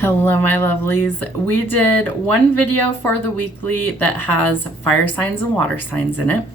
Hello, my lovelies. We did one video for the weekly that has fire signs and water signs in it.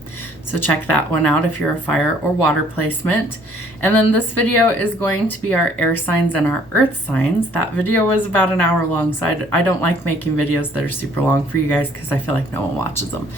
So check that one out if you're a fire or water placement. And then this video is going to be our air signs and our earth signs. That video was about an hour long, so I don't like making videos that are super long for you guys because I feel like no one watches them.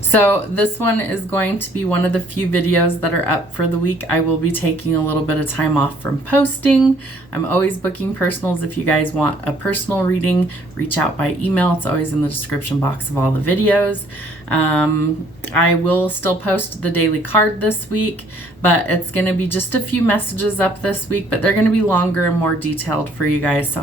So this one is going to be one of the few videos that are up for the week. I will be taking a little bit of time off from posting. I'm always booking personals. If you guys want a personal reading, reach out by email. It's always in the description box of all the videos. I will still post the daily card this week, but it's going to be just a few messages up this week, but they're going to be longer and more detailed for you guys, so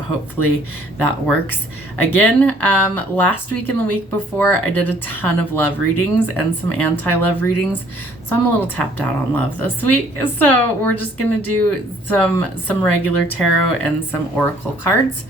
hopefully that works. Again, last week and the week before, I did a ton of love readings and some anti-love readings, so I'm a little tapped out on love this week. So we're just going to do some regular tarot and some oracle cards.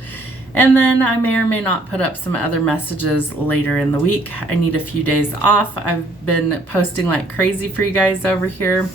And then I may or may not put up some other messages later in the week. I need a few days off. I've been posting like crazy for you guys over here.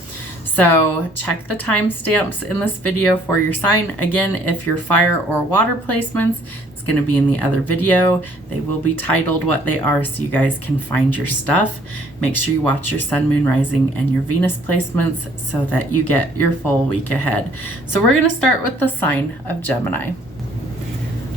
So check the timestamps in this video for your sign. Again, if you're fire or water placements, it's going to be in the other video. They will be titled what they are so you guys can find your stuff. Make sure you watch your sun, moon, rising, and your Venus placements so that you get your full week ahead. So we're going to start with the sign of Gemini.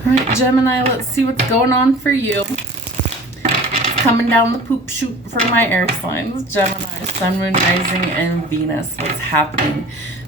All right, Gemini, let's see what's going on for you. It's coming down the poop chute for my air signs. Gemini, sun, moon, rising, and Venus. What's happening?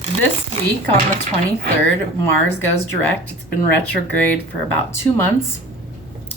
This week on the 23rd, Mars goes direct. It's been retrograde for about 2 months.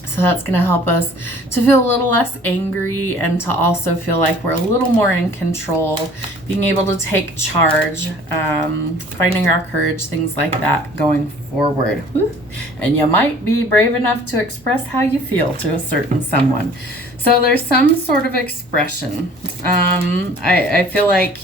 So that's going to help us to feel a little less angry and to also feel like we're a little more in control, being able to take charge, finding our courage, things like that going forward. Woo. And you might be brave enough to express how you feel to a certain someone. So there's some sort of expression. I feel like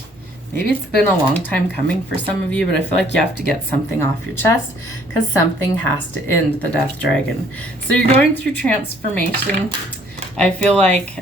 maybe it's been a long time coming for some of you, but I feel like you have to get something off your chest because something has to end, the Death Dragon. So you're going through transformation. I feel like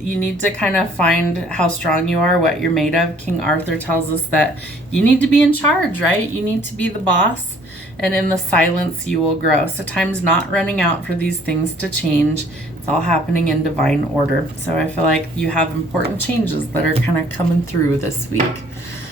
you need to kind of find how strong you are, what you're made of. King Arthur tells us that you need to be in charge, right? You need to be the boss, and in the silence you will grow. So time's not running out for these things to change. It's all happening in divine order. So I feel like you have important changes that are kind of coming through this week.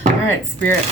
All right, Spirit,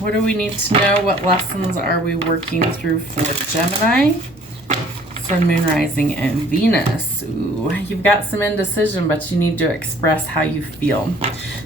what do we need to know? What lessons are we working through for Gemini? Sun, moon, rising, and Venus. Ooh, you've got some indecision, but you need to express how you feel.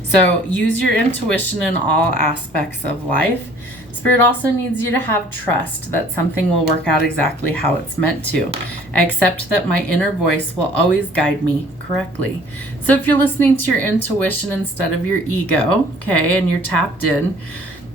So use your intuition in all aspects of life. Spirit also needs you to have trust that something will work out exactly how it's meant to. I accept that my inner voice will always guide me correctly. So if you're listening to your intuition instead of your ego, okay, and you're tapped in,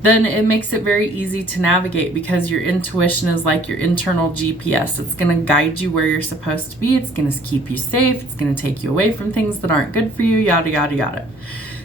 then it makes it very easy to navigate because your intuition is like your internal GPS. It's going to guide you where you're supposed to be. It's going to keep you safe. It's going to take you away from things that aren't good for you, yada, yada, yada.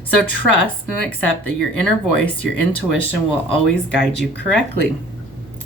So trust and accept that your inner voice, your intuition will always guide you correctly.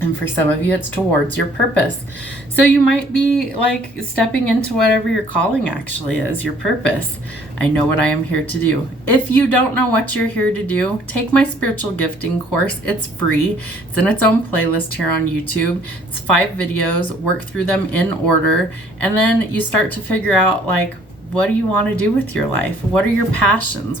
And for some of you, it's towards your purpose. So you might be like stepping into whatever your calling actually is, your purpose. I know what I am here to do. If you don't know what you're here to do, take my spiritual gifting course. It's free. It's in its own playlist here on YouTube. It's 5 videos, work through them in order. And then you start to figure out like, what do you want to do with your life? What are your passions?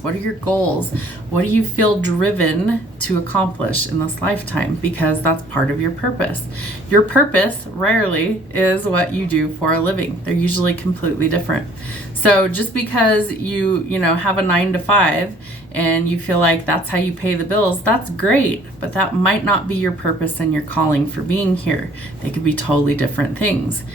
What are your goals? What do you feel driven to accomplish in this lifetime? Because that's part of your purpose. Your purpose rarely is what you do for a living. They're usually completely different. So just because you have a 9 to 5 and you feel like that's how you pay the bills, that's great, but that might not be your purpose and your calling for being here. They could be totally different things.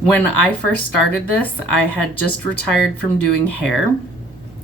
When I first started this, I had just retired from doing hair.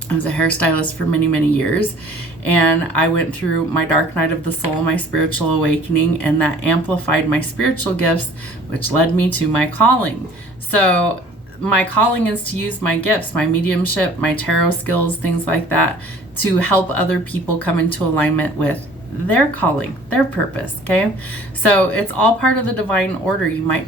I was a hairstylist for many, many years. And I went through my dark night of the soul, my spiritual awakening, and that amplified my spiritual gifts, which led me to my calling. So my calling is to use my gifts, my mediumship, my tarot skills, things like that, to help other people come into alignment with their calling, their purpose, okay? So it's all part of the divine order. You might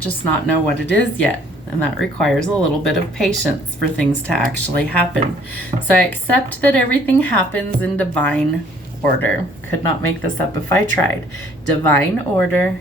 just not know what it is yet, and that requires a little bit of patience for things to actually happen. So I accept that everything happens in divine order. Could not make this up if I tried. Divine order,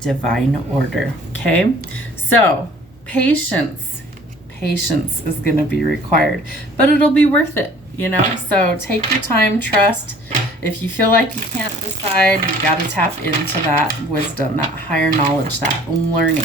divine order. Okay, so patience is going to be required, but it'll be worth it, you know. So take your time, trust. If you feel like you can't decide, you got to tap into that wisdom, that higher knowledge, that learning.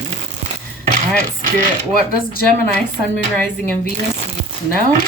All right, Spirit, what does Gemini, Sun, Moon, Rising, and Venus need to know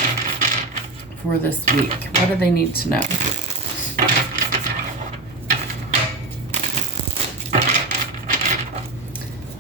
for this week? What do they need to know?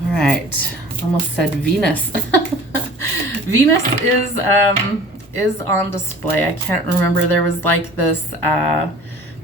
All right, almost said Venus. Venus is on display. I can't remember. There was like this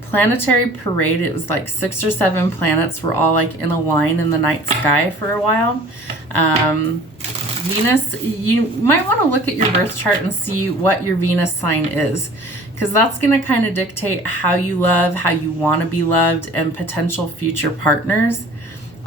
planetary parade. It was like 6 or 7 planets were all like in a line in the night sky for a while. Venus, you might want to look at your birth chart and see what your Venus sign is, because that's going to kind of dictate how you love, how you want to be loved, and potential future partners.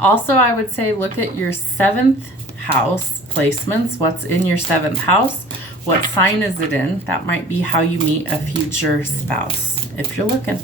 Also, I would say look at your 7th house placements. What's in your 7th house? What sign is it in? That might be how you meet a future spouse, if you're looking.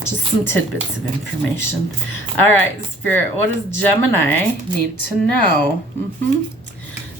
Just some tidbits of information. All right, Spirit, what does Gemini need to know?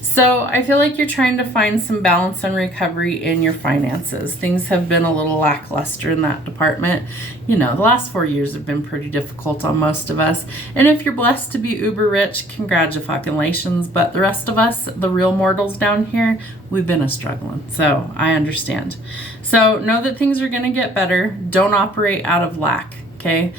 So I feel like you're trying to find some balance and recovery in your finances. Things have been a little lackluster in that department. You know, the last 4 years have been pretty difficult on most of us. And if you're blessed to be uber rich, congratulations. But the rest of us, the real mortals down here, we've been struggling. So I understand. So know that things are going to get better. Don't operate out of lack, okay?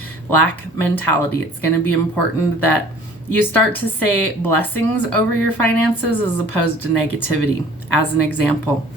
Lack mentality. It's going to be important that you start to say blessings over your finances as opposed to negativity. As an example,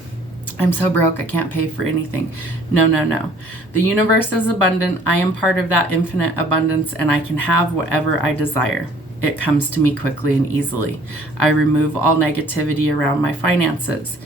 I'm so broke, I can't pay for anything. No, no, no. The universe is abundant. I am part of that infinite abundance, and I can have whatever I desire. It comes to me quickly and easily. I remove all negativity around my finances.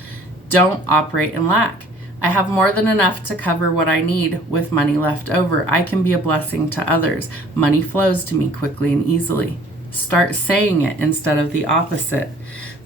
Don't operate in lack. I have more than enough to cover what I need with money left over. I can be a blessing to others. Money flows to me quickly and easily. Start saying it instead of the opposite.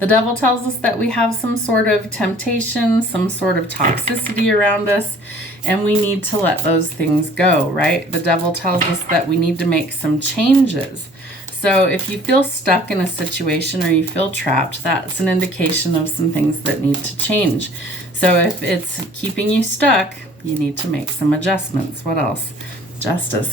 The devil tells us that we have some sort of temptation, some sort of toxicity around us, and we need to let those things go, right? The devil tells us that we need to make some changes. So if you feel stuck in a situation or you feel trapped, that's an indication of some things that need to change. So if it's keeping you stuck, you need to make some adjustments. What else? Justice,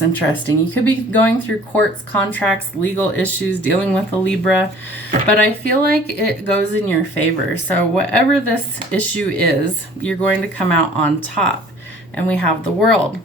interesting. You could be going through courts, contracts, legal issues, dealing with a Libra, but I feel like it goes in your favor. So whatever this issue is, you're going to come out on top. And we have the World.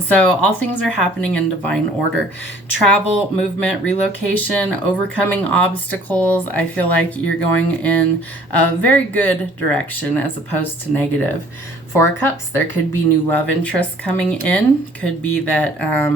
So all things are happening in divine order. Travel, movement, relocation, overcoming obstacles. I feel like you're going in a very good direction as opposed to negative. 4 of Cups, there could be new love interests coming in. Could be that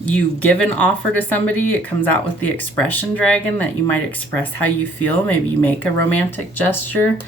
you give an offer to somebody. It comes out with the expression dragon, that you might express how you feel. Maybe you make a romantic gesture.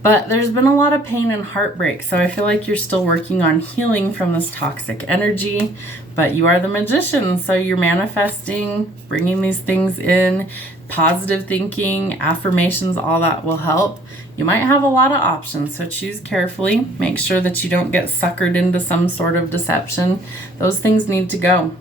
But there's been a lot of pain and heartbreak, so I feel like you're still working on healing from this toxic energy, but you are the magician, so you're manifesting, bringing these things in, positive thinking, affirmations, all that will help. You might have a lot of options, so choose carefully. Make sure that you don't get suckered into some sort of deception. Those things need to go.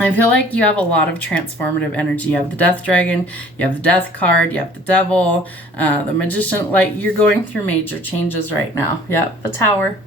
I feel like you have a lot of transformative energy. You have the Death Dragon, you have the Death card, you have the Devil, the Magician. Like, you're going through major changes right now. Yep, the Tower.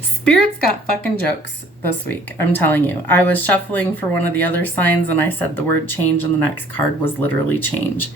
Spirit's got fucking jokes this week, I'm telling you. I was shuffling for one of the other signs and I said the word change and the next card was literally change.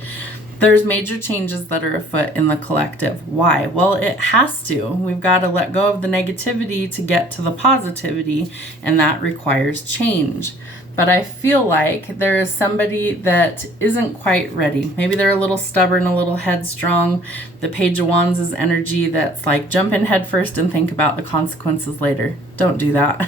There's major changes that are afoot in the collective. Why? Well, it has to. We've got to let go of the negativity to get to the positivity, and that requires change. But I feel like there is somebody that isn't quite ready. Maybe they're a little stubborn, a little headstrong. The Page of Wands is energy that's like jump in head first and think about the consequences later. Don't do that.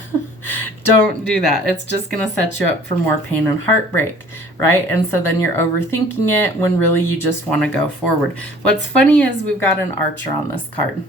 Don't do that. It's just going to set you up for more pain and heartbreak, right? And so then you're overthinking it when really you just want to go forward. What's funny is we've got an Archer on this card.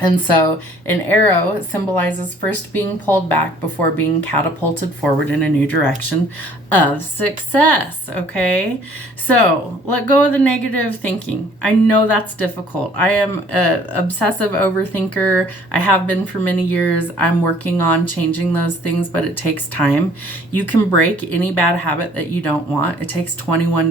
And so an arrow symbolizes first being pulled back before being catapulted forward in a new direction of success, okay? So let go of the negative thinking. I know that's difficult. I am an obsessive overthinker. I have been for many years. I'm working on changing those things, but it takes time. You can break any bad habit that you don't want. It takes 21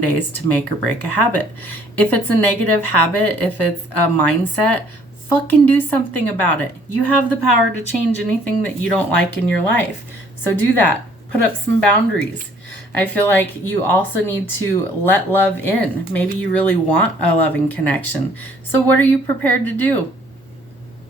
days to make or break a habit. If it's a negative habit, if it's a mindset, fucking do something about it. You have the power to change anything that you don't like in your life. So do that. Put up some boundaries. I feel like you also need to let love in. Maybe you really want a loving connection. So what are you prepared to do?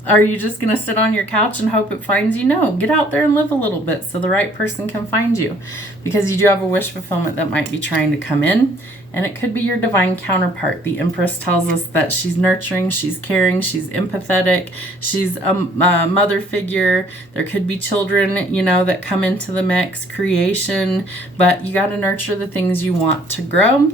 Are you just going to sit on your couch and hope it finds you? No, get out there and live a little bit so the right person can find you, because you do have a wish fulfillment that might be trying to come in, and it could be your divine counterpart. The Empress tells us that she's nurturing, she's caring, she's empathetic, she's a mother figure. There could be children, you know, that come into the mix, creation, but you got to nurture the things you want to grow.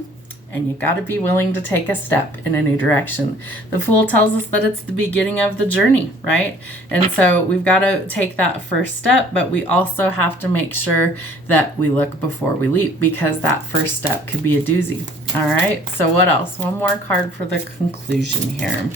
And you've got to be willing to take a step in a new direction. The Fool tells us that it's the beginning of the journey, right? And so we've got to take that first step, but we also have to make sure that we look before we leap, because that first step could be a doozy. All right, so what else? One more card for the conclusion here.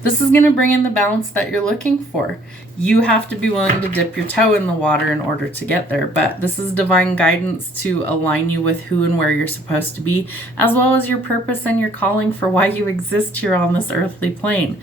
This is going to bring in the balance that you're looking for. You have to be willing to dip your toe in the water in order to get there, but this is divine guidance to align you with who and where you're supposed to be, as well as your purpose and your calling for why you exist here on this earthly plane.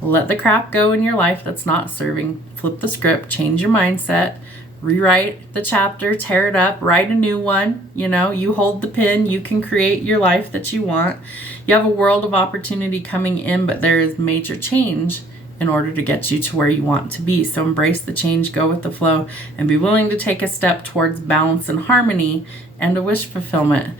Let the crap go in your life that's not serving. Flip the script, change your mindset, rewrite the chapter, tear it up, write a new one. You know, you hold the pen, you can create your life that you want. You have a world of opportunity coming in, but there is major change in order to get you to where you want to be. So embrace the change, go with the flow, and be willing to take a step towards balance and harmony and a wish fulfillment,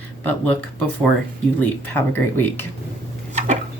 but look before you leap. Have a great week.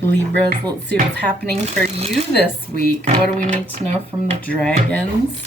Libras, let's see what's happening for you this week. What do we need to know from the dragons?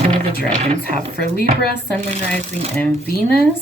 What do the dragons have for Libra, Sun, Moon, Rising, and Venus?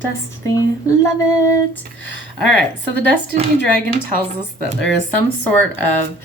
Destiny, love it. All right, so the Destiny Dragon tells us that there is some sort of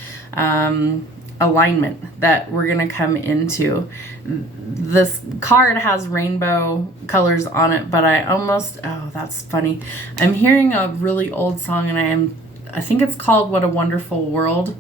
alignment that we're going to come into. This card has rainbow colors on it, but oh, that's funny. I'm hearing a really old song, and I think it's called What a Wonderful World.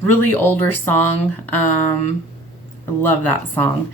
Really older song. I love that song.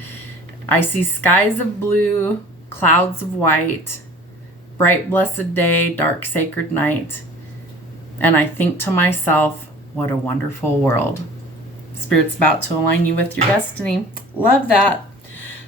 I see skies of blue, clouds of white, bright blessed day, dark sacred night. And I think to myself, what a wonderful world. Spirit's about to align you with your destiny. Love that.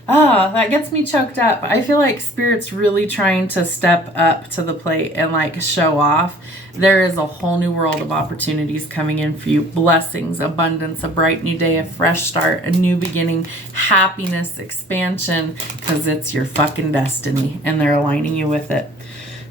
That gets me choked up. I feel like Spirit's really trying to step up to the plate and like show off. There is a whole new world of opportunities coming in for you. Blessings, abundance, a bright new day, a fresh start, a new beginning, happiness, expansion, because it's your fucking destiny and they're aligning you with it.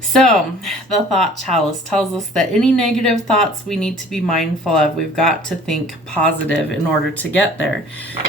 So the thought chalice tells us that any negative thoughts we need to be mindful of. We've got to think positive in order to get there.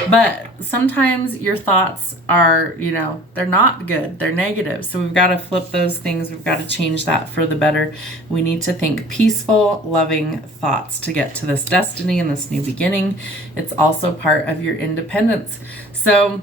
But sometimes your thoughts are, they're not good. They're negative. So we've got to flip those things. We've got to change that for the better. We need to think peaceful, loving thoughts to get to this destiny and this new beginning. It's also part of your independence. So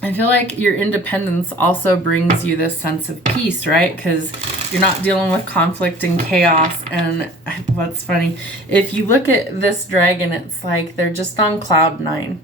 I feel like your independence also brings you this sense of peace, right? Because you're not dealing with conflict and chaos. And what's funny, if you look at this dragon, it's like they're just on cloud 9.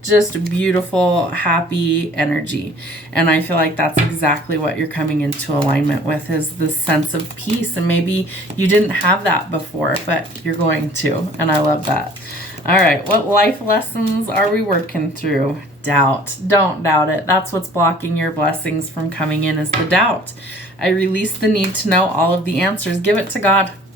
Just beautiful, happy energy. And I feel like that's exactly what you're coming into alignment with, is this sense of peace. And maybe you didn't have that before, but you're going to. And I love that. All right, what life lessons are we working through? Doubt. Don't doubt it. That's what's blocking your blessings from coming in, is the doubt. I release the need to know all of the answers. Give it to God.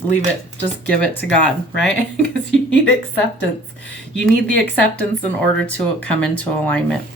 Leave it. Just give it to God, right? Because you need acceptance. You need the acceptance in order to come into alignment.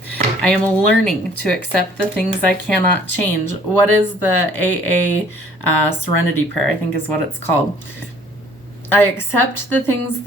I am learning to accept the things I cannot change. What is the AA Serenity Prayer? I think is what it's called. I accept the things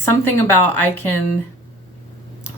something about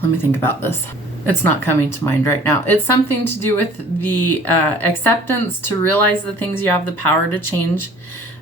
let me think about this. It's not coming to mind right now. It's something to do with the acceptance to realize the things you have the power to change.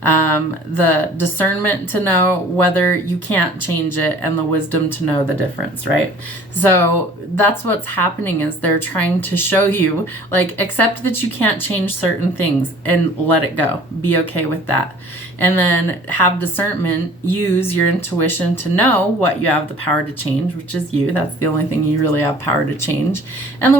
the discernment to know whether you can't change it, and the wisdom to know the difference, right? So that's what's happening, is they're trying to show you, like, accept that you can't change certain things and let it go. Be okay with that. And then have discernment, use your intuition to know what you have the power to change, which is you. That's the only thing you really have power to change. And the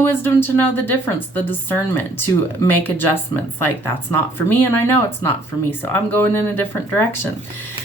wisdom to know the difference, the discernment to make adjustments, like, that's not for me and I know it's not for me, so I'm going in a different direction.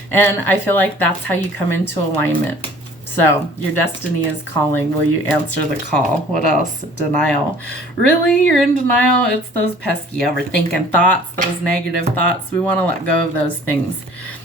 And I feel like that's how you come into alignment. So your destiny is calling. Will you answer the call? What else? Denial. Really? You're in denial? It's those pesky overthinking thoughts, those negative thoughts. We want to let go of those things.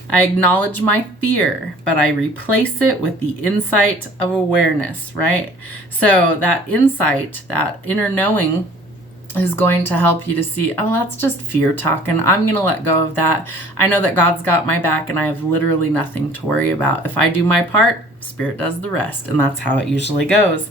I acknowledge my fear, but I replace it with the insight of awareness, right? So that insight, that inner knowing, is going to help you to see, oh, that's just fear talking. I'm going to let go of that. I know that God's got my back and I have literally nothing to worry about. If I do my part, Spirit does the rest. And that's how it usually goes.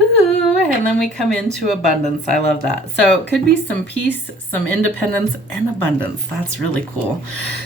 Ooh, and then we come into abundance. I love that. So it could be some peace, some independence, and abundance. That's really cool.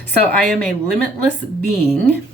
So I am a limitless being,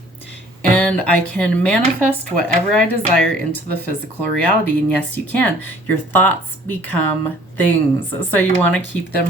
and I can manifest whatever I desire into the physical reality. And yes, you can. Your thoughts become things. So you want to keep them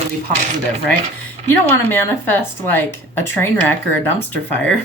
really positive, right? You don't want to manifest like a train wreck or a dumpster fire.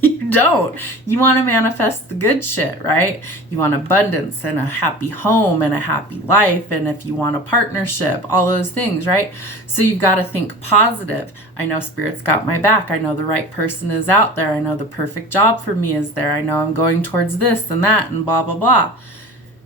You don't. You want to manifest the good shit, right? You want abundance and a happy home and a happy life. And if you want a partnership, all those things, right? So you've got to think positive. I know Spirit's got my back. I know the right person is out there. I know the perfect job for me is there. I know I'm going towards this and that and blah, blah, blah.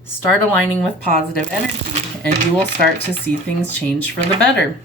Start aligning with positive energy and you will start to see things change for the better.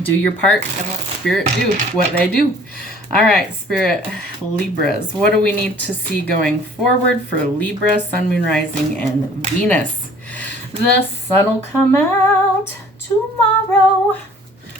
Do your part and let Spirit do what they do. All right, Spirit, Libras. What do we need to see going forward for Libra, Sun, Moon, Rising, and Venus? The sun will come out tomorrow.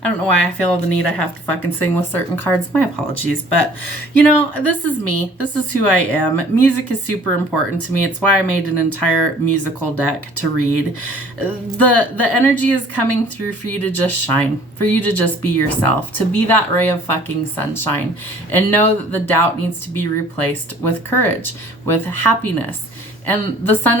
I don't know why I feel the need I have to fucking sing with certain cards. My apologies. But, you know, this is me. This is who I am. Music is super important to me. It's why I made an entire musical deck to read. The energy is coming through for you to just shine. For you to just be yourself. To be that ray of fucking sunshine. And know that the doubt needs to be replaced with courage. With happiness. And the sun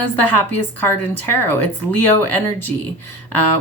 is the happiest card in tarot. It's Leo energy.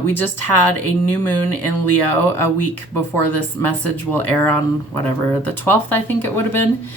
We just had a new moon in Leo a week before this message will air on whatever, the 12th, I think it would have been.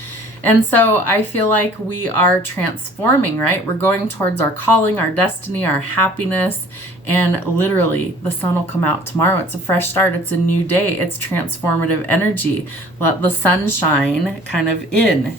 And so I feel like we are transforming, right? We're going towards our calling, our destiny, our happiness. And literally, the sun will come out tomorrow. It's a fresh start. It's a new day. It's transformative energy. Let the sun shine kind of in.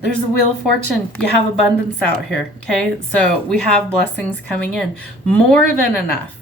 There's the Wheel of Fortune. You have abundance out here, okay? So we have blessings coming in. More than enough.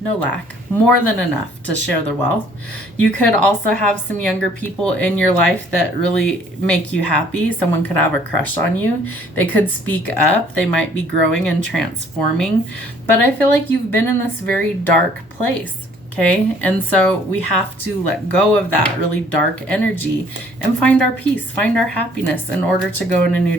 No lack. More than enough to share the wealth. You could also have some younger people in your life that really make you happy. Someone could have a crush on you. They could speak up. They might be growing and transforming. But I feel like you've been in this very dark place. Okay, and so we have to let go of that really dark energy and find our peace, find our happiness in order to go in a new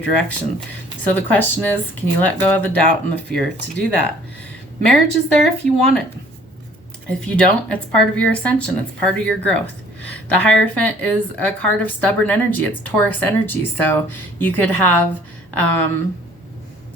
direction. So the question is, can you let go of the doubt and the fear to do that? Marriage is there if you want it. If you don't, it's part of your ascension. It's part of your growth. The Hierophant is a card of stubborn energy. It's Taurus energy. So you could have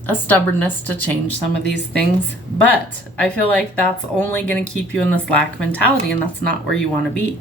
a stubbornness to change some of these things, but I feel like that's only going to keep you in this lack mentality, and that's not where you want to be.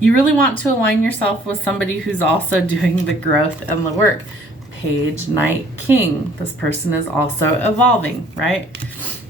You really want to align yourself with somebody who's also doing the growth and the work. Page, Knight, King. This person is also evolving, right?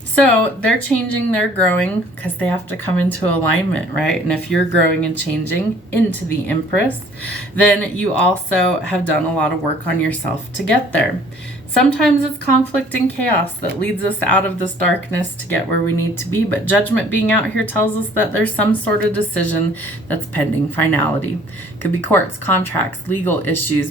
So they're changing, they're growing because they have to come into alignment, right? And if you're growing and changing into the Empress, then you also have done a lot of work on yourself to get there. Sometimes it's conflict and chaos that leads us out of this darkness to get where we need to be. But judgment being out here tells us that there's some sort of decision that's pending finality. It could be courts, contracts, legal issues.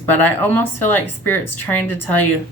But I almost feel like Spirit's trying to tell you,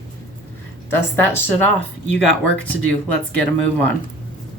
dust that shit off. You got work to do. Let's get a move on.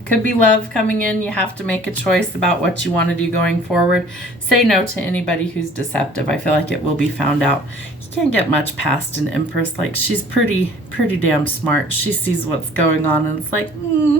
Could be love coming in. You have to make a choice about what you want to do going forward. Say no to anybody who's deceptive. I feel like it will be found out. You can't get much past an Empress. Like, she's pretty damn smart. She sees what's going on and it's like,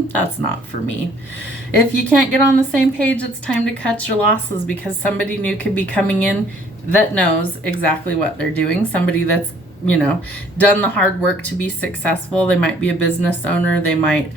that's not for me. If you can't get on the same page, it's time to cut your losses, because somebody new could be coming in that knows exactly what they're doing. Somebody that's, you know, done the hard work to be successful. They might be a business owner. They might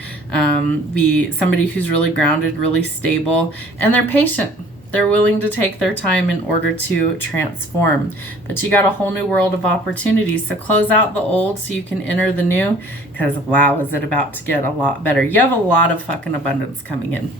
be somebody who's really grounded, really stable, and they're patient. They're willing to take their time in order to transform. But you got a whole new world of opportunities. So close out the old so you can enter the new, because wow, is it about to get a lot better. You have a lot of fucking abundance coming in.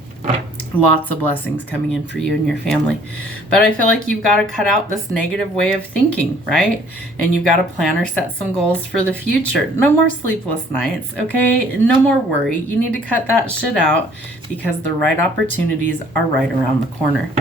Lots of blessings coming in for you and your family. But I feel like you've got to cut out this negative way of thinking, right? And you've got to plan or set some goals for the future. No more sleepless nights, okay? No more worry. You need to cut that shit out, because the right opportunities are right around the corner.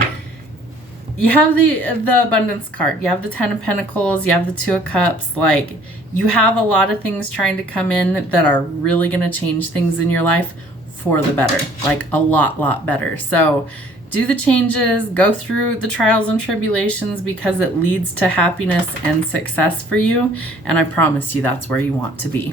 You have the abundance card. You have the 10 of Pentacles. You have the 2 of Cups. Like, you have a lot of things trying to come in that are really going to change things in your life for the better, like a lot better. So do the changes, go through the trials and tribulations, because it leads to happiness and success for you. And I promise you that's where you want to be.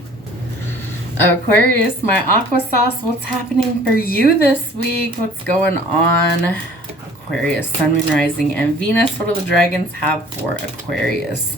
Aquarius, my aqua sauce, what's happening for you this week? What's going on? Aquarius, Sun, Moon, Rising, and Venus. What do the dragons have for Aquarius?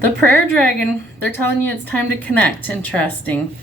The prayer dragon, they're telling you it's time to connect. Interesting.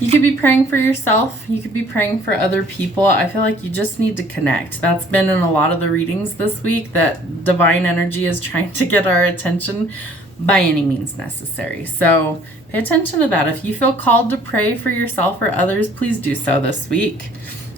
You could be praying for yourself. You could be praying for other people. I feel like you just need to connect. That's been in a lot of the readings this week, that divine energy is trying to get our attention by any means necessary. So pay attention to that. If you feel called to pray for yourself or others, please do so this week.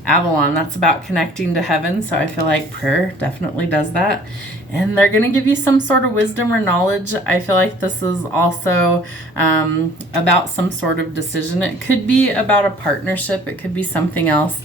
Avalon, that's about connecting to heaven. So I feel like prayer definitely does that. And they're going to give you some sort of wisdom or knowledge. I feel like this is also about some sort of decision. It could be about a partnership. It could be something else.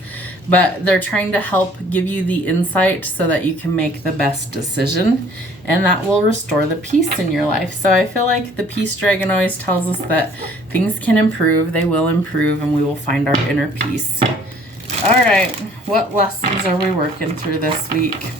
But they're trying to help give you the insight so that you can make the best decision. And that will restore the peace in your life. So I feel like the peace dragon always tells us that things can improve. They will improve, and we will find our inner peace. All right. What lessons are we working through this week?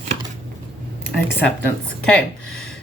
Acceptance. Okay.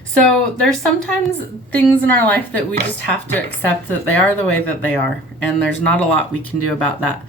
So there's sometimes things in our life that we just have to accept that they are the way that they are. And there's not a lot we can do about that.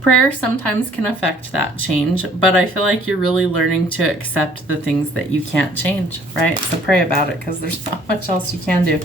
Prayer sometimes can affect that change, but I feel like you're really learning to accept the things that you can't change, right? So pray about it, because there's not much else you can do.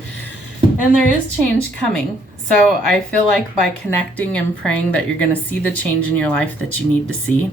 And there is change coming. So I feel like by connecting and praying that you're going to see the change in your life that you need to see.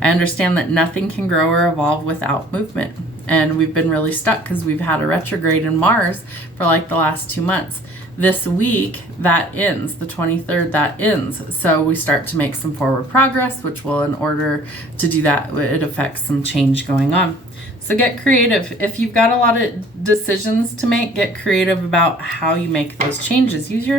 I understand that nothing can grow or evolve without movement. And we've been really stuck because we've had a retrograde in Mars for like the last 2 months. This week, that ends. The 23rd, that ends. So we start to make some forward progress, which will, in order to do that, it affects some change going on. So get creative. If you've got a lot of decisions to make, get creative about how you make those changes. Use your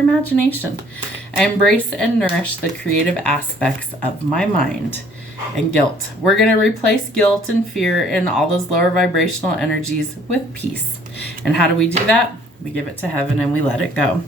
imagination. I embrace and nourish the creative aspects of my mind. And guilt. We're going to replace guilt and fear and all those lower vibrational energies with peace. And how do we do that? We give it to heaven and we let it go.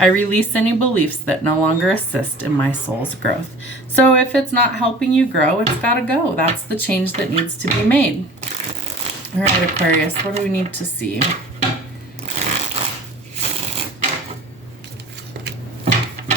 I release any beliefs that no longer assist in my soul's growth. So if it's not helping you grow, it's got to go. That's the change that needs to be made. All right, Aquarius, what do we need to see?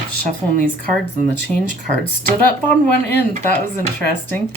Shuffling these cards, and the change card stood up on one end. That was interesting.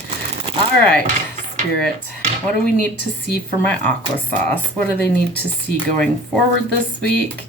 All right, Spirit, what do we need to see for my aqua sauce? What do they need to see going forward this week?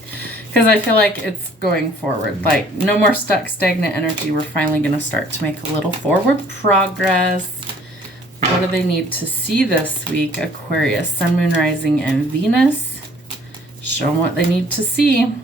Because I feel like it's going forward. Like, no more stuck, stagnant energy. We're finally going to start to make a little forward progress. What do they need to see this week? Aquarius, Sun, Moon, Rising, and Venus. Show them what they need to see.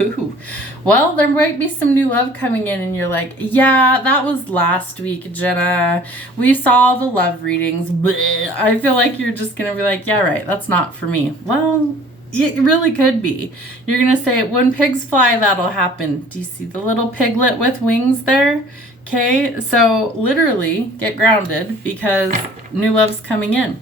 Ooh. Well, there might be some new love coming in and you're like, yeah, that was last week, Jenna. We saw the love readings. Bleh. I feel like you're just going to be like, yeah, right, that's not for me. Well, it really could be. You're going to say, when pigs fly, that'll happen. Do you see the little piglet with wings there? Okay, so literally get grounded, because new love's coming in.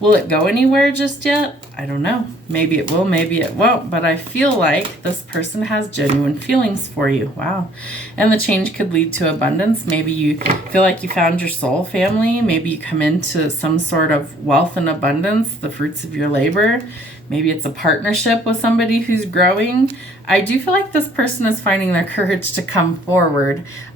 Will it go anywhere just yet? I don't know. Maybe it will, maybe it won't, but I feel like this person has genuine feelings for you. Wow. And the change could lead to abundance. Maybe you feel like you found your soul family. Maybe you come into some sort of wealth and abundance, the fruits of your labor. Maybe it's a partnership with somebody who's growing. I do feel like this person is finding their courage to come forward.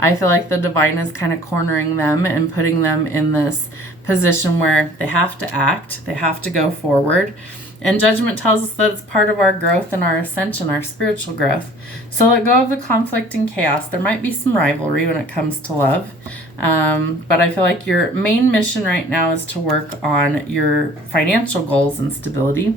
I feel like the divine is kind of cornering them and putting them in this position where they have to act, they have to go forward. And judgment tells us that it's part of our growth and our ascension, our spiritual growth. So let go of the conflict and chaos. There might be some rivalry when it comes to love. But I feel like your main mission right now is to work on your financial goals and stability.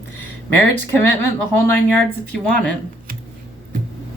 Marriage, commitment, the whole 9 yards if you want it.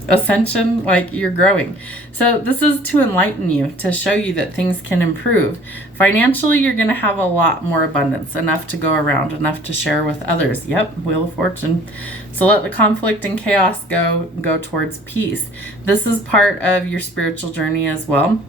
Ascension, like you're growing. So this is to enlighten you, to show you that things can improve. Financially, you're going to have a lot more abundance, enough to go around, enough to share with others. Yep, Wheel of Fortune. So let the conflict and chaos go towards peace. This is part of your spiritual journey as well.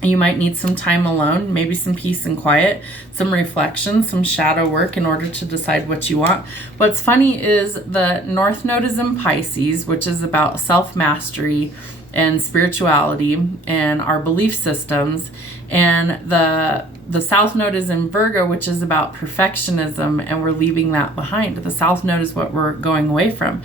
You might need some time alone, maybe some peace and quiet, some reflection, some shadow work in order to decide what you want. What's funny is the North Node is in Pisces, which is about self-mastery and spirituality and our belief systems. And the South Node is in Virgo, which is about perfectionism, and we're leaving that behind. The South Node is what we're going away from.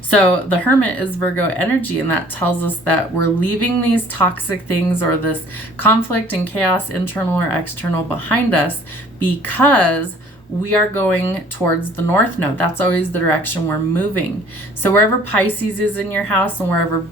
So the Hermit is Virgo energy, and that tells us that we're leaving these toxic things or this conflict and chaos, internal or external, behind us because we are going towards the North Node. That's always the direction we're moving. So wherever Pisces is in your house and wherever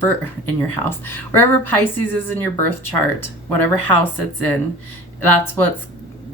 Pisces is in your birth chart, whatever house it's in, that's what's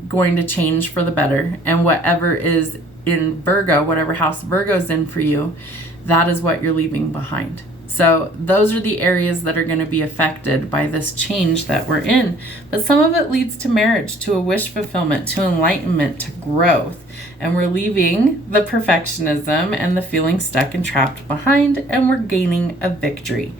going to change for the better. And whatever is in Virgo, whatever house Virgo's in for you, that is what you're leaving behind. So those are the areas that are going to be affected by this change that we're in. But some of it leads to marriage, to a wish fulfillment, to enlightenment, to growth. And we're leaving the perfectionism and the feeling stuck and trapped behind, and we're gaining a victory.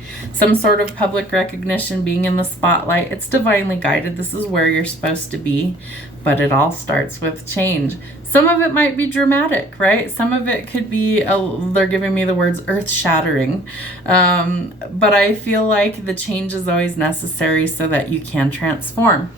Some sort of public recognition, being in the spotlight. It's divinely guided. This is where you're supposed to be. But it all starts with change. Some of it might be dramatic, right? Some of it could be, they're giving me the words earth-shattering. But I feel like the change is always necessary so that you can transform.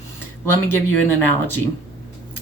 Let me give you an analogy.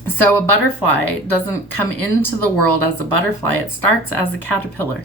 So a butterfly doesn't come into the world as a butterfly. It starts as a caterpillar.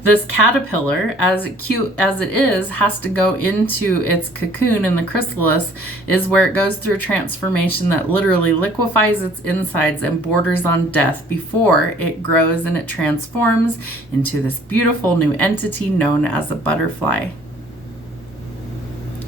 This caterpillar, as cute as it is, has to go into its cocoon, and the chrysalis is where it goes through a transformation that literally liquefies its insides and borders on death before it grows and it transforms into this beautiful new entity known as a butterfly.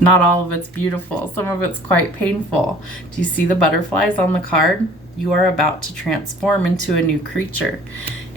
Not all of it's beautiful. Some of it's quite painful. Do you see the butterflies on the card? You are about to transform into a new creature.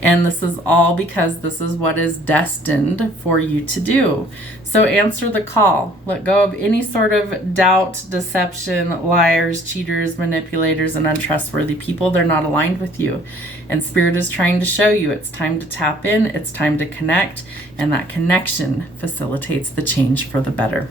And this is all because this is what is destined for you to do. So answer the call. Let go of any sort of doubt, deception, liars, cheaters, manipulators, and untrustworthy people. They're not aligned with you. And Spirit is trying to show you it's time to tap in, it's time to connect, and that connection facilitates the change for the better.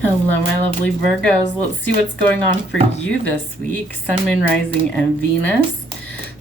Hello, my lovely Virgos. Let's see what's going on for you this week. Sun, Moon, Rising, and Venus.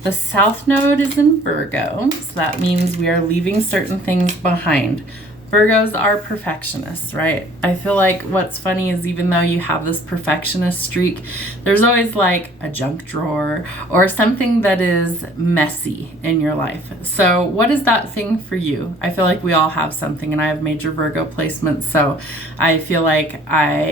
The South Node is in Virgo, so that means we are leaving certain things behind. Virgos are perfectionists, right? I feel like what's funny is even though you have this perfectionist streak, there's always like a junk drawer or something that is messy in your life. So what is that thing for you? I feel like we all have something, and I have major Virgo placements, so I feel like I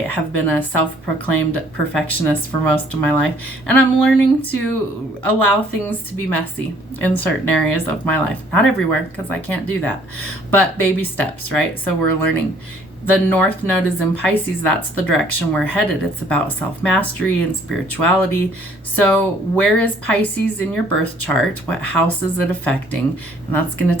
have been a self-proclaimed perfectionist for most of my life, and I'm learning to allow things to be messy in certain areas of my life. Not everywhere, because I can't do that, but baby steps, right? So we're learning. The North Node is in Pisces. That's the direction we're headed. It's about self-mastery and spirituality. So where is Pisces in your birth chart? What house is it affecting? And that's going to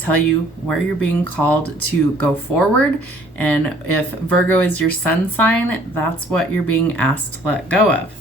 tell you where you're being called to go forward. And if Virgo is your sun sign, that's what you're being asked to let go of.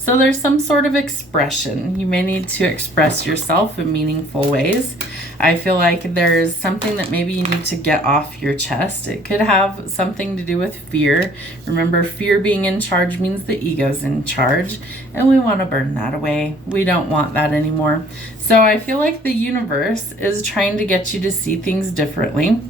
So there's some sort of expression. You may need to express yourself in meaningful ways. I feel like there's something that maybe you need to get off your chest. It could have something to do with fear. Remember, fear being in charge means the ego's in charge, and we want to burn that away. We don't want that anymore. So I feel like the universe is trying to get you to see things differently.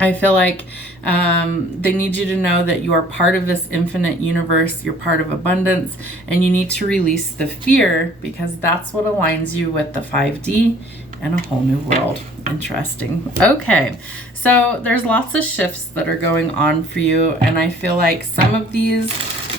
I feel like they need you to know that you are part of this infinite universe. You're part of abundance, and you need to release the fear, because that's what aligns you with the 5D and a whole new world. Interesting. Okay, so there's lots of shifts that are going on for you, and I feel like some of these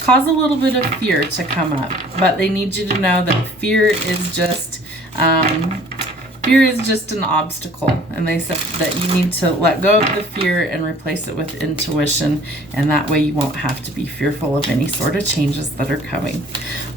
cause a little bit of fear to come up, but they need you to know that fear is just an obstacle, and they said that you need to let go of the fear and replace it with intuition, and that way you won't have to be fearful of any sort of changes that are coming.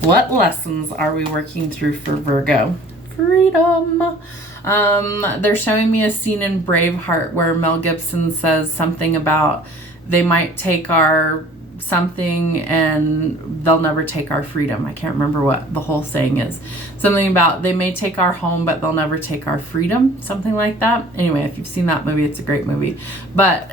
What lessons are we working through for Virgo? Freedom. They're showing me a scene in Braveheart where Mel Gibson says something about they might take our something and they'll never take our freedom. I can't remember what the whole saying is. Something about they may take our home, but they'll never take our freedom. Something like that. Anyway, if you've seen that movie, it's a great movie. But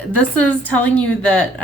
this is telling you that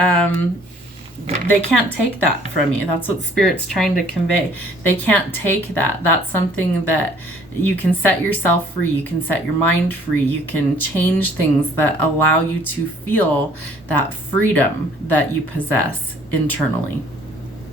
they can't take that from you. That's what Spirit's trying to convey. They can't take that. That's something that you can set yourself free. You can set your mind free. You can change things that allow you to feel that freedom that you possess internally.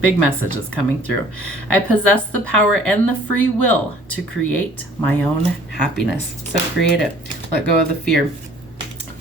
Big messages coming through. I possess the power and the free will to create my own happiness. So create it. Let go of the fear.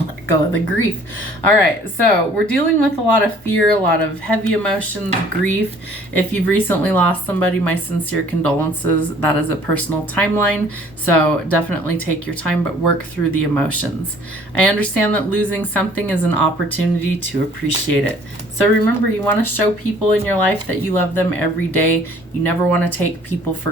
Let go of the grief. All right, so we're dealing with a lot of fear, a lot of heavy emotions, grief. If you've recently lost somebody, my sincere condolences. That is a personal timeline, so definitely take your time, but work through the emotions. I understand that losing something is an opportunity to appreciate it. So remember, you want to show people in your life that you love them every day. You never want to take people for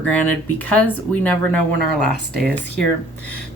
granted, because we never know when our last day is here.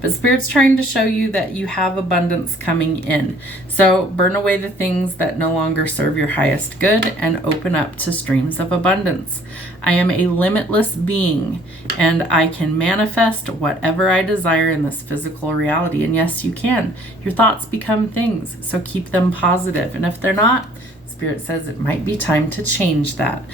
But Spirit's trying to show you that you have abundance coming in. So burn away the things that no longer serve your highest good and open up to streams of abundance. I am a limitless being, and I can manifest whatever I desire in this physical reality. And yes, you can. Your thoughts become things, so keep them positive. And if they're not, Spirit says it might be time to change that.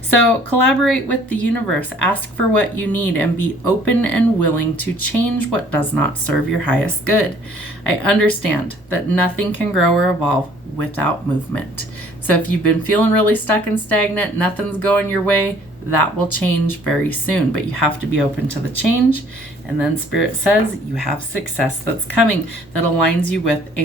So collaborate with the universe, ask for what you need, and be open and willing to change what does not serve your highest good. I understand that nothing can grow or evolve without movement. So if you've been feeling really stuck and stagnant, nothing's going your way, that will change very soon, but you have to be open to the change. And then Spirit says you have success that's coming that aligns you with a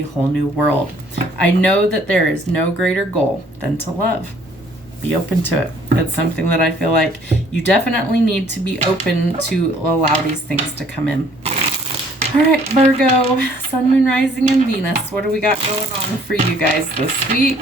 whole new world. I know that there is no greater goal than to love. Be open to it. It's something that I feel like you definitely need to be open to allow these things to come in. All right, Virgo, Sun, Moon, Rising, and Venus. What do we got going on for you guys this week?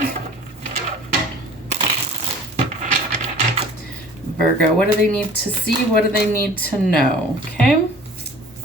Virgo, what do they need to see? What do they need to know? Okay.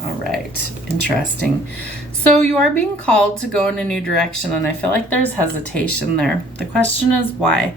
All right. Interesting. So you are being called to go in a new direction, and I feel like there's hesitation there. The question is why?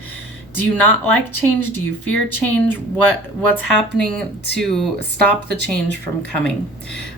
Do you not like change? Do you fear change? What's happening to stop the change from coming?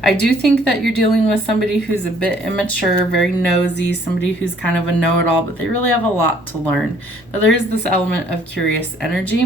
I do think that you're dealing with somebody who's a bit immature, very nosy, somebody who's kind of a know-it-all, but they really have a lot to learn. But there's this element of curious energy,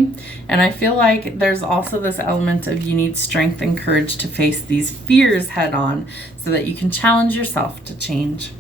and I feel like there's also this element of you need strength and courage to face these fears head on so that you can challenge yourself to change.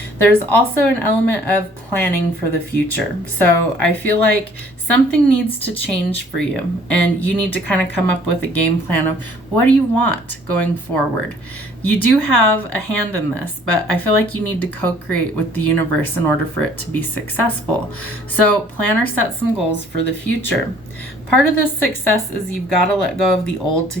There's also an element of planning for the future. So I feel like something needs to change for you, and you need to kind of come up with a game plan of what do you want going forward. You do have a hand in this, but I feel like you need to co-create with the universe in order for it to be successful. So plan or set some goals for the future. Part of this success is you've got to let go of the old to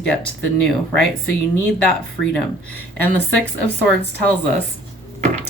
get to the new, right? So you need that freedom. And the Six of Swords tells us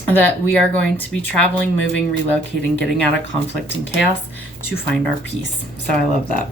that we are going to be traveling, moving, relocating, getting out of conflict and chaos to find our peace. So I love that.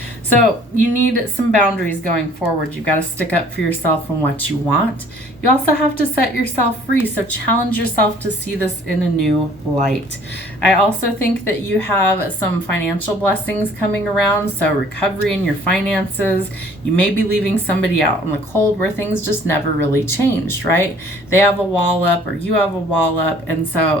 So you need some boundaries going forward. You've got to stick up for yourself and what you want. You also have to set yourself free. So challenge yourself to see this in a new light. I also think that you have some financial blessings coming around. So recovery in your finances. You may be leaving somebody out in the cold where things just never really changed, right? They have a wall up or you have a wall up. And so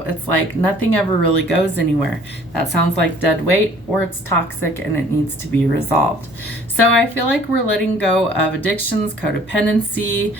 it's like nothing ever really goes anywhere. That sounds like dead weight, or it's toxic and it needs to be resolved. So I feel like we're letting go of addictions, codependency,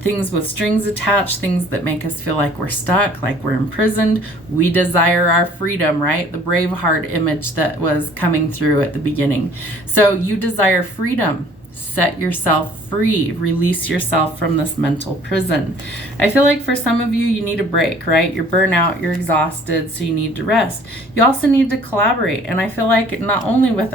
things with strings attached, things that make us feel like we're stuck, like we're imprisoned. We desire our freedom, right? The Braveheart image that was coming through at the beginning. So you desire freedom. Set yourself free. Release yourself from this mental prison. I feel like for some of you, you need a break, right? You're burnt out, you're exhausted, so you need to rest. You also need to collaborate. And I feel like not only with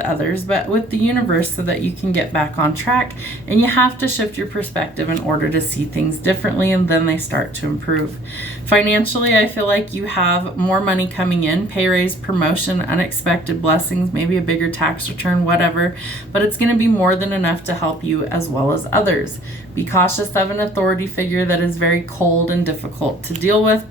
others, but with the universe so that you can get back on track. And you have to shift your perspective in order to see things differently, and then they start to improve. Financially, I feel like you have more money coming in, pay raise, promotion, unexpected blessings, maybe a bigger tax return, whatever, but it's going to be more than enough to help you as well as others. Be cautious of an authority figure that is very cold and difficult to deal with,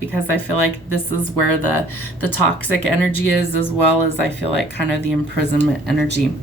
because I feel like this is where the toxic energy is, as well as I feel like kind of the imprisonment energy.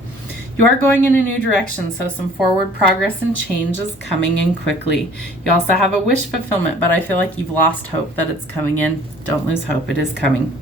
You are going in a new direction, so some forward progress and change is coming in quickly. You also have a wish fulfillment, but I feel like you've lost hope that it's coming in. Don't lose hope, it is coming.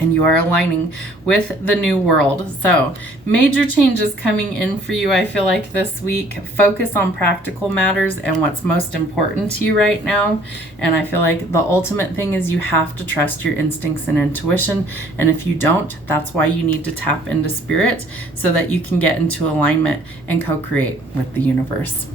And you are aligning with the new world. So major changes coming in for you, I feel like this week. Focus on practical matters and what's most important to you right now. And I feel like the ultimate thing is you have to trust your instincts and intuition. And if you don't, that's why you need to tap into spirit so that you can get into alignment and co-create with the universe.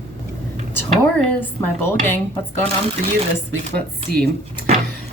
Taurus, my bull gang, what's going on for you this week? Let's see.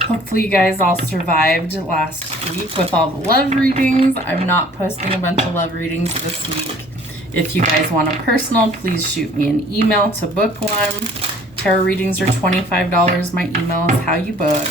Hopefully you guys all survived last week with all the love readings. I'm not posting a bunch of love readings this week. If you guys want a personal, please shoot me an email to book one. Tarot readings are $25. My email is how you book.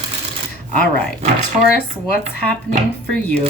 All right, Taurus, what's happening for you?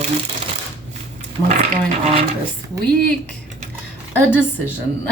What's going on this week? A decision.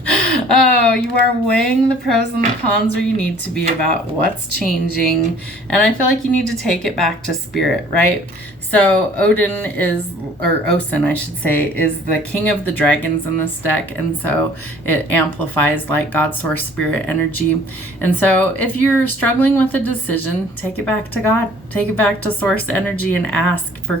Oh, you are weighing the pros and the cons, or you need to be, about what's changing. And I feel like you need to take it back to spirit, right? So Odin is, or Osin, I should say, is the king of the dragons in this deck. And so it amplifies like God, source, spirit energy. And so if you're struggling with a decision, take it back to God, take it back to source energy and ask for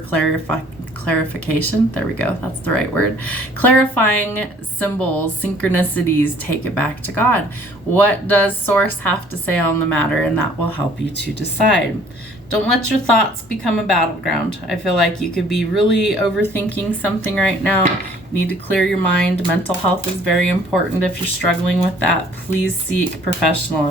clarification. There we go. That's the right word. Clarifying symbols, synchronicities, take it back to God. What does source have to say on the matter? And that will help you to decide. Don't let your thoughts become a battleground. I feel like you could be really overthinking something right now. You need to clear your mind. Mental health is very important. If you're struggling with that, please seek professional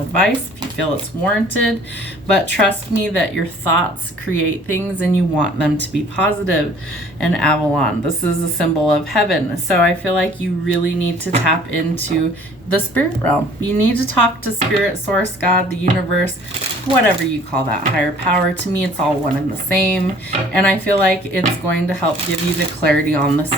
advice if you feel it's warranted. But trust me that your thoughts create things and you want them to be positive. And Avalon, this is a symbol of heaven. So I feel like you really need to tap into the spirit realm. You need to talk to spirit, source, God, the universe, whatever you call that, higher power. To me, it's all one and the same. And I feel like it's going to help give you the clarity on this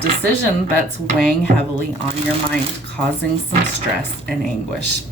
decision that's weighing heavily on your mind, causing some stress and anguish.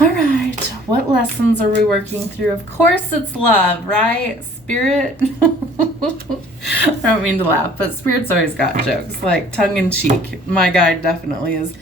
All right, what lessons are we working through? Of course it's love, right? Spirit. I don't mean to laugh, but Spirit's always got jokes, like tongue in cheek. My guide definitely is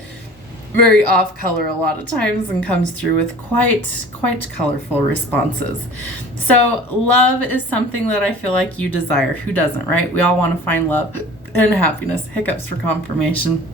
very off color a lot of times and comes through with quite colorful responses. So love is something that I feel like you desire. Who doesn't, right? We all want to find love and happiness. Hiccups for confirmation.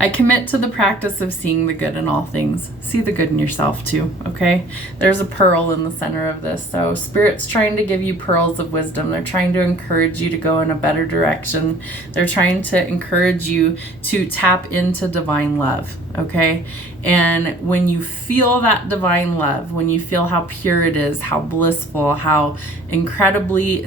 I commit to the practice of seeing the good in all things. See the good in yourself too, okay? There's a pearl in the center of this. So Spirit's trying to give you pearls of wisdom. They're trying to encourage you to go in a better direction. They're trying to encourage you to tap into divine love, okay? And when you feel that divine love, when you feel how pure it is, how blissful, how incredibly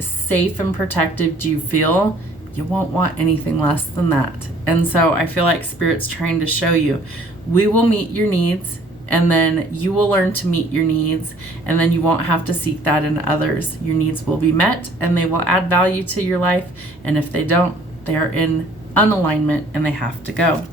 safe and protected you feel, you won't want anything less than that. And so I feel like Spirit's trying to show you, we will meet your needs and then you will learn to meet your needs, and then you won't have to seek that in others. Your needs will be met and they will add value to your life, and if they don't, they are in unalignment and they have to go.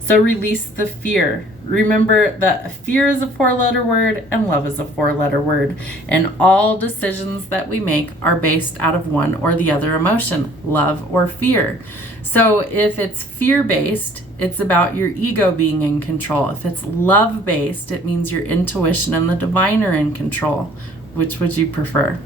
So release the fear. Remember that fear is a 4-letter word and love is a 4-letter word, and all decisions that we make are based out of one or the other emotion, love or fear. So if it's fear-based, it's about your ego being in control. If it's love-based, it means your intuition and the divine are in control. Which would you prefer?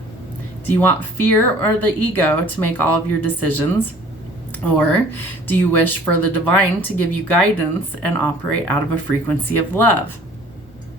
Do you want fear or the ego to make all of your decisions? Or do you wish for the divine to give you guidance and operate out of a frequency of love?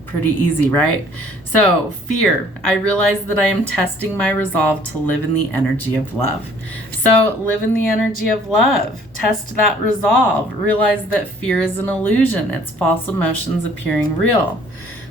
Pretty easy, right? So, fear. I realize that I am testing my resolve to live in the energy of love. So, live in the energy of love. Test that resolve. Realize that fear is an illusion. It's false emotions appearing real.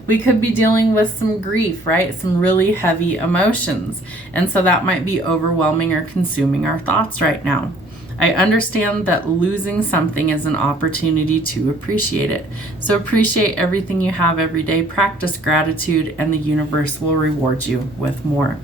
We could be dealing with some grief, right? Some really heavy emotions. And so that might be overwhelming or consuming our thoughts right now. I understand that losing something is an opportunity to appreciate it. So appreciate everything you have every day, practice gratitude, and the universe will reward you with more.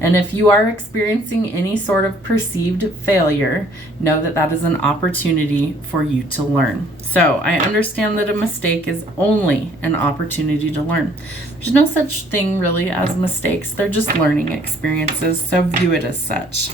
And if you are experiencing any sort of perceived failure, know that that is an opportunity for you to learn. So I understand that a mistake is only an opportunity to learn. There's no such thing really as mistakes. They're just learning experiences, so view it as such.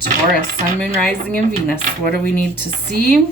Taurus, Sun, Moon, Rising, and Venus. What do we need to see?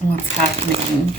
What's happening?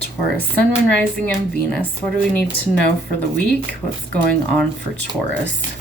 Taurus, Sun, Moon, Rising, and Venus. What do we need to know for the week? What's going on for Taurus?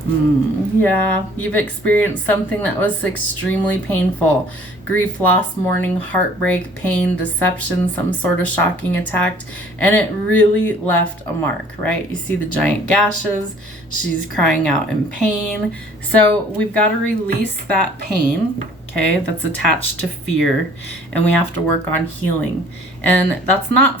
Yeah, you've experienced something that was extremely painful. Grief, loss, mourning, heartbreak, pain, deception, some sort of shocking attack, and it really left a mark, right? You see the giant gashes. She's crying out in pain. So we've got to release that pain, okay, that's attached to fear, and we have to work on healing. And that's not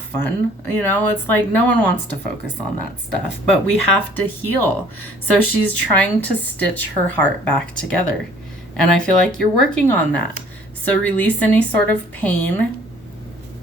fun, you know, it's like no one wants to focus on that stuff, but we have to heal. So she's trying to stitch her heart back together, and I feel like you're working on that. So release any sort of pain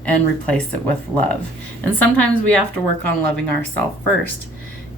and replace it with love. And sometimes we have to work on loving ourselves first.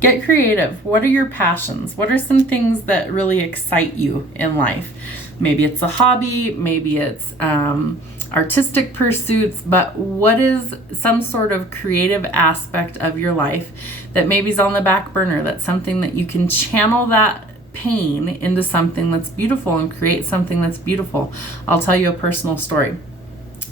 Get creative. What are your passions? What are some things that really excite you in life? Maybe it's a hobby, maybe it's artistic pursuits, but what is some sort of creative aspect of your life that maybe is on the back burner? That's something that you can channel that pain into something that's beautiful and create something that's beautiful. I'll tell you a personal story.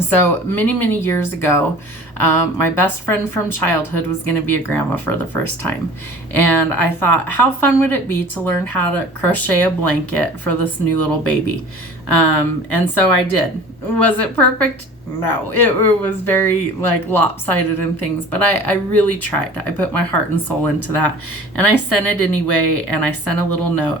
So many years ago, my best friend from childhood was going to be a grandma for the first time. And I thought, how fun would it be to learn how to crochet a blanket for this new little baby? And so I did. Was it perfect? No, it was very like lopsided and things, but I really tried. I put my heart and soul into that, and I sent it anyway, and I sent a little note,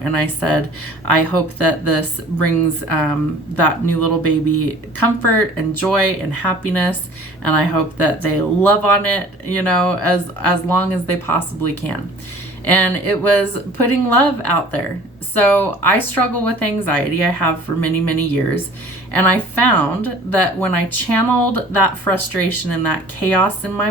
and I said, I hope that this brings that new little baby comfort and joy and happiness, and I hope that they love on it, you know, as long as they possibly can. And it was putting love out there. So I struggle with anxiety. I have for many years. And I found that when I channeled that frustration and that chaos in my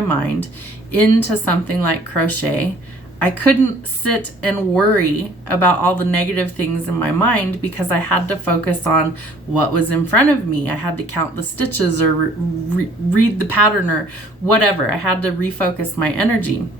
mind into something like crochet, I couldn't sit and worry about all the negative things in my mind because I had to focus on what was in front of me. I had to count the stitches or read the pattern or whatever. I had to refocus my energy.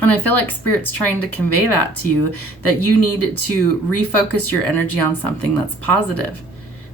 And I feel like Spirit's trying to convey that to you, that you need to refocus your energy on something that's positive,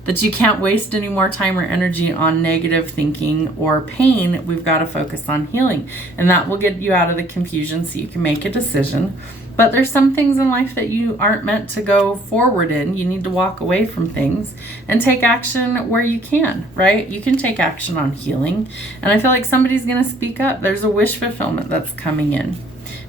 that you can't waste any more time or energy on negative thinking or pain. We've got to focus on healing, and that will get you out of the confusion so you can make a decision. But there's some things in life that you aren't meant to go forward in. You need to walk away from things and take action where you can, right? You can take action on healing. And I feel like somebody's going to speak up. There's a wish fulfillment that's coming in.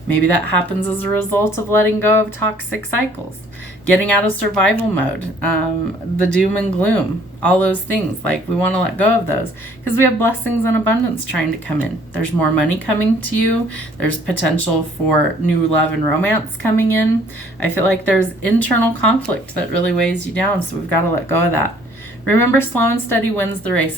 Maybe that happens as a result of letting go of toxic cycles, getting out of survival mode, the doom and gloom, all those things. Like, we want to let go of those because we have blessings and abundance trying to come in. There's more money coming to you. There's potential for new love and romance coming in. I feel like there's internal conflict that really weighs you down, so we've got to let go of that. Remember, slow and steady wins the race,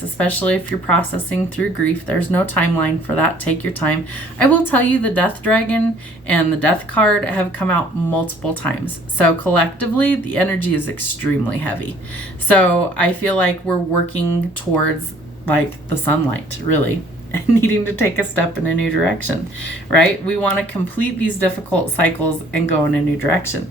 especially if you're processing through grief. There's no timeline for that. Take your time. I will tell you, the Death Dragon and the Death card have come out multiple times. So collectively, the energy is extremely heavy. So I feel like we're working towards like the sunlight, really, and needing to take a step in a new direction, right? We want to complete these difficult cycles and go in a new direction.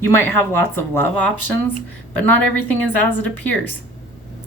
You might have lots of love options, but not everything is as it appears.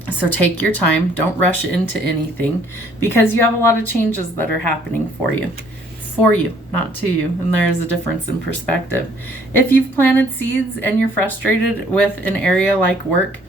So take your time. Don't rush into anything because you have a lot of changes that are happening for you, not to you. And there is a difference in perspective. If you've planted seeds and you're frustrated with an area like work,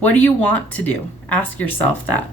what do you want to do? Ask yourself that.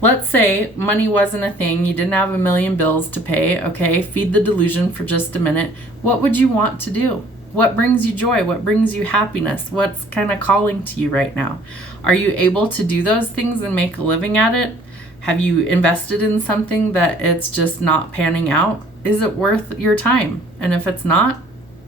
Let's say money wasn't a thing. You didn't have a million bills to pay. Okay, feed the delusion for just a minute. What would you want to do? What brings you joy? What brings you happiness? What's kind of calling to you right now? Are you able to do those things and make a living at it? Have you invested in something that it's just not panning out? Is it worth your time? And if it's not,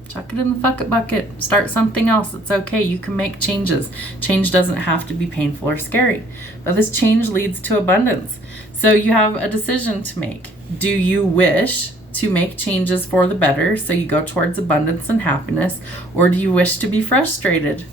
chuck it in the bucket bucket. Start something else. It's okay. You can make changes. Change doesn't have to be painful or scary. But this change leads to abundance. So you have a decision to make. Do you wish to make changes for the better so you go towards abundance and happiness, or do you wish to be frustrated?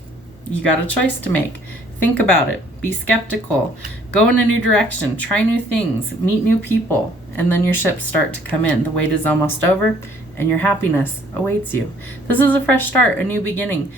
You got a choice to make. Think about it. Be skeptical. Go in a new direction. Try new things. Meet new people. And then your ships start to come in. The wait is almost over and your happiness awaits you. This is a fresh start, a new beginning.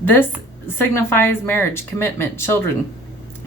This signifies marriage, commitment, children,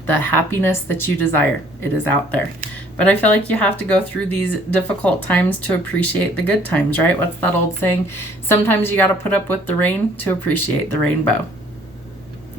the happiness that you desire. It is out there. But I feel like you have to go through these difficult times to appreciate the good times, right? What's that old saying? Sometimes you got to put up with the rain to appreciate the rainbow.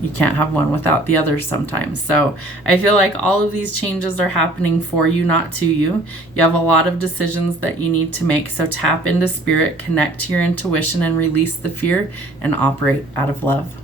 You can't have one without the other sometimes. So I feel like all of these changes are happening for you, not to you. You have a lot of decisions that you need to make. So tap into spirit, connect to your intuition, and release the fear and operate out of love.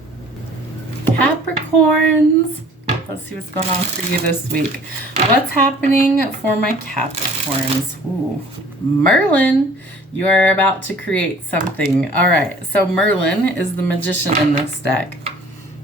Capricorns. Let's see what's going on for you this week. What's happening for my Capricorns? Ooh, Merlin, you are about to create something. All right, so Merlin is the magician in this deck.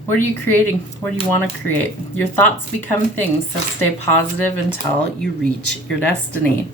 What are you creating? What do you want to create? Your thoughts become things, so stay positive until you reach your destiny.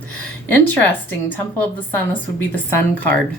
Interesting. Temple of the Sun. This would be the Sun card.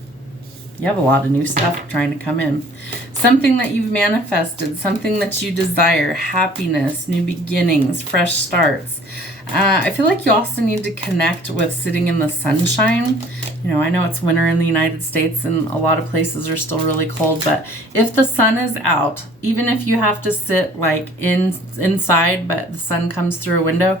You have a lot of new stuff trying to come in. Something that you've manifested, something that you desire, happiness, new beginnings, fresh starts. I feel like you also need to connect with sitting in the sunshine. You know, I know it's winter in the United States and a lot of places are still really cold, but if the sun is out, even if you have to sit like inside, but the sun comes through a window,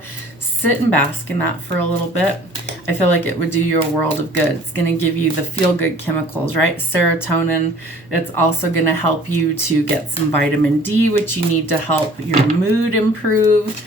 sit and bask in that for a little bit. I feel like it would do you a world of good. It's going to give you the feel-good chemicals, right? Serotonin. It's also going to help you to get some vitamin D, which you need to help your mood improve.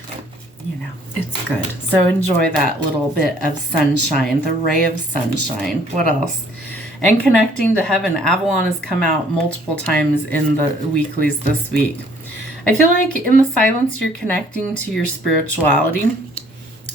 You know, it's good. So enjoy that little bit of sunshine, the ray of sunshine. What else? And connecting to heaven. Avalon has come out multiple times in the weeklies this week. I feel like in the silence, you're connecting to your spirituality.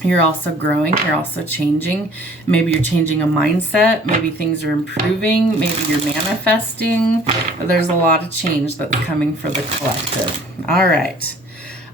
You're also growing. You're also changing. Maybe you're changing a mindset. Maybe things are improving. Maybe you're manifesting. There's a lot of change that's coming for the collective. All right.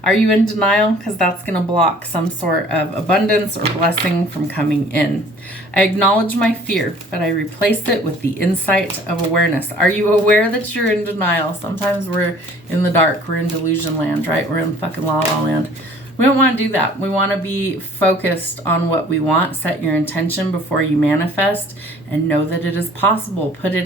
Are you in denial? Because that's going to block some sort of abundance or blessing from coming in. I acknowledge my fear, but I replace it with the insight of awareness. Are you aware that you're in denial? Sometimes we're in the dark. We're in delusion land, right? We're in fucking la la land. We don't want to do that. We want to be focused on what we want. Set your intention before you manifest and know that it is possible. Put it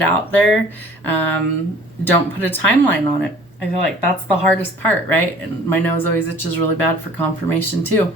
out there. Don't put a timeline on it. I feel like that's the hardest part, right? And my nose always itches really bad for confirmation too.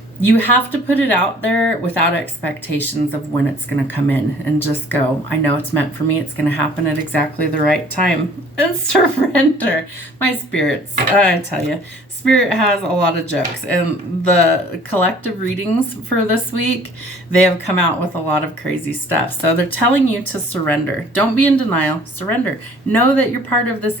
You have to put it out there without expectations of when it's going to come in, and just go, I know it's meant for me. It's going to happen at exactly the right time. And surrender. My spirits, I tell you, spirit has a lot of jokes, and the collective readings for this week, they have come out with a lot of crazy stuff. So they're telling you to surrender. Don't be in denial. Surrender. Know that you're part of this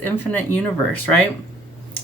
infinite universe, right?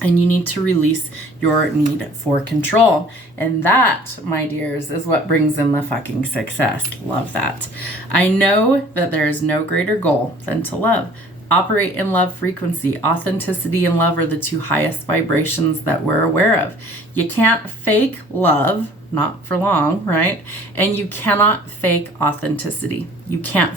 And you need to release your need for control. And that, my dears, is what brings in the fucking success. Love that. I know that there is no greater goal than to love. Operate in love frequency. Authenticity and love are the two highest vibrations that we're aware of. You can't fake love, not for long, right? And you cannot fake authenticity. You can't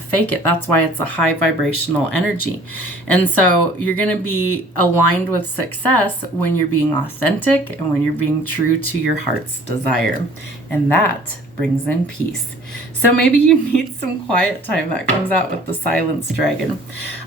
fake it. That's why it's a high vibrational energy. And so you're going to be aligned with success when you're being authentic and when you're being true to your heart's desire. And that brings in peace. So maybe you need some quiet time. That comes out with the silence dragon.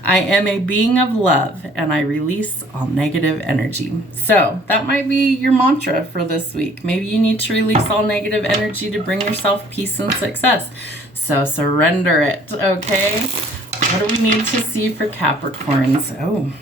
I am a being of love and I release all negative energy. So that might be your mantra for this week. Maybe you need to release all negative energy to bring yourself peace and success. So surrender it, okay? What do we need to see for Capricorns? Oh,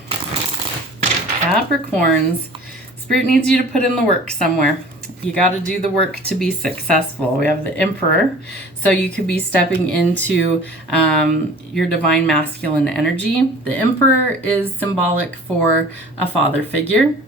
Capricorns. Spirit needs you to put in the work somewhere. You got to do the work to be successful. We have the Emperor. So you could be stepping into your divine masculine energy. The Emperor is symbolic for a father figure.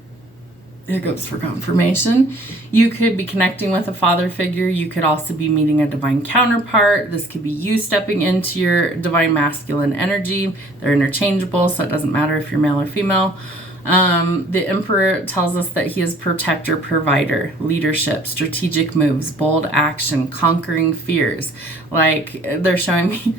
There goes for confirmation. You could be connecting with a father figure. You could also be meeting a divine counterpart. This could be you stepping into your divine masculine energy. They're interchangeable, so it doesn't matter if you're male or female. The Emperor tells us that he is protector, provider, leadership, strategic moves, bold action, conquering fears. Like they're showing me.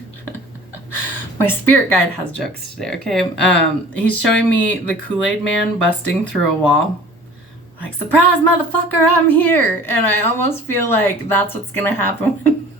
My spirit guide has jokes today, okay? He's showing me the Kool-Aid man busting through a wall. Like, surprise, motherfucker, I'm here. And I almost feel like that's what's going to happen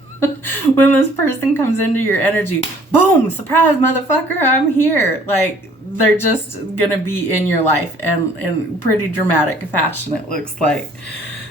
when this person comes into your energy. Boom, surprise, motherfucker, I'm here. Like, they're just going to be in your life, and in pretty dramatic fashion, it looks like.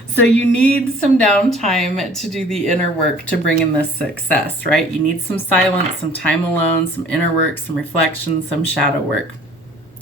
So you need some downtime to do the inner work to bring in this success, right? You need some silence, some time alone, some inner work, some reflection, some shadow work.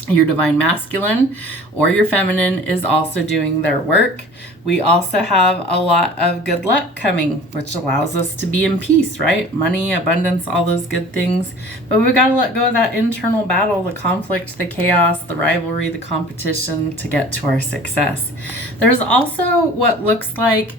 Your divine masculine or your feminine is also doing their work. We also have a lot of good luck coming, which allows us to be in peace, right? Money, abundance, all those good things. But we've got to let go of that internal battle, the conflict, the chaos, the rivalry, the competition to get to our success. There's also what looks like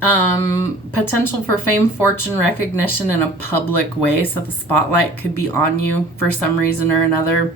potential for fame, fortune, recognition in a public way. So the spotlight could be on you for some reason or another.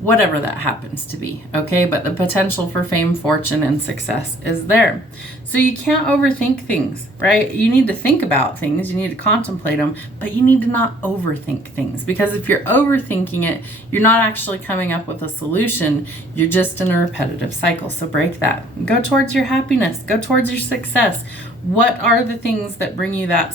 Whatever that happens to be, okay? But the potential for fame, fortune, and success is there. So you can't overthink things, right? You need to think about things, you need to contemplate them, but you need to not overthink things, because if you're overthinking it, you're not actually coming up with a solution. You're just in a repetitive cycle. So break that. Go towards your happiness. Go towards your success. What are the things that bring you that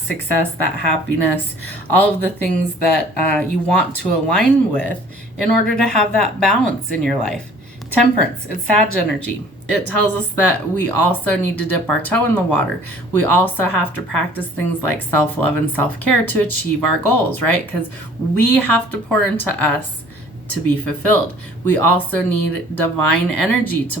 success, that happiness, all of the things that you want to align with in order to have that balance in your life? Temperance, it's Sag energy. It tells us that we also need to dip our toe in the water. We also have to practice things like self-love and self-care to achieve our goals, right? Because we have to pour into us to be fulfilled. We also need divine energy to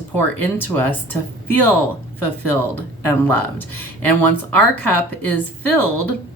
pour into us to feel fulfilled and loved. And once our cup is filled,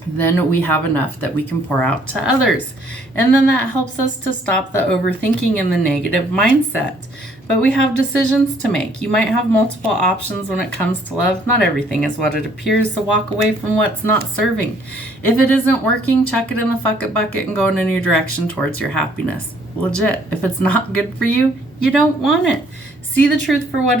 then we have enough that we can pour out to others. And then that helps us to stop the overthinking and the negative mindset. But we have decisions to make. You might have multiple options when it comes to love. Not everything is what it appears, so walk away from what's not serving. If it isn't working, chuck it in the fuck it bucket and go in a new direction towards your happiness. Legit. If it's not good for you, you don't want it. See the truth for what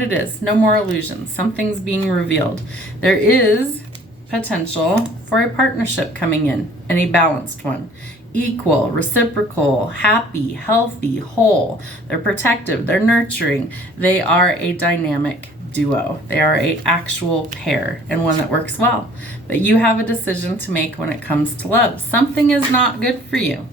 it is. No more illusions. Something's being revealed. There is potential for a partnership coming in, and a balanced one. Equal, reciprocal, happy, healthy, whole. They're protective, they're nurturing. They are a dynamic duo. They are an actual pair, and one that works well. But you have a decision to make when it comes to love. Something is not good for you,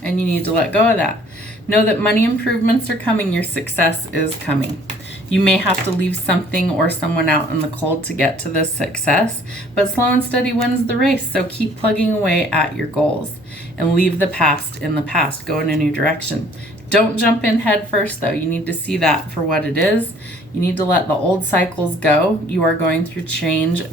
and you need to let go of that. Know that money improvements are coming. Your success is coming. You may have to leave something or someone out in the cold to get to this success, but slow and steady wins the race. So keep plugging away at your goals and leave the past in the past. Go in a new direction. Don't jump in head first, though. You need to see that for what it is. You need to let the old cycles go. You are going through change,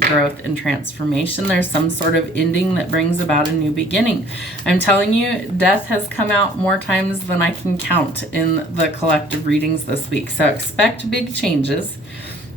growth, and transformation. There's some sort of ending that brings about a new beginning. I'm telling you, death has come out more times than I can count in the collective readings this week. So expect big changes.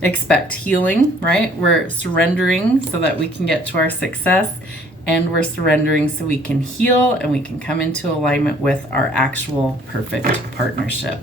Expect healing, right? We're surrendering so that we can get to our success. And we're surrendering so we can heal and we can come into alignment with our actual perfect partnership.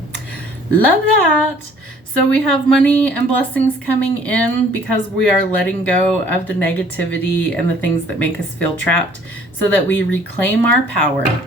Love that. So we have money and blessings coming in because we are letting go of the negativity and the things that make us feel trapped so that we reclaim our power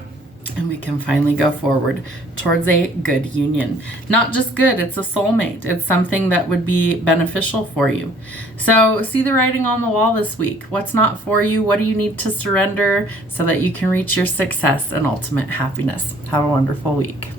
and we can finally go forward towards a good union. Not just good, it's a soulmate. It's something that would be beneficial for you. So see the writing on the wall this week. What's not for you? What do you need to surrender so that you can reach your success and ultimate happiness? Have a wonderful week.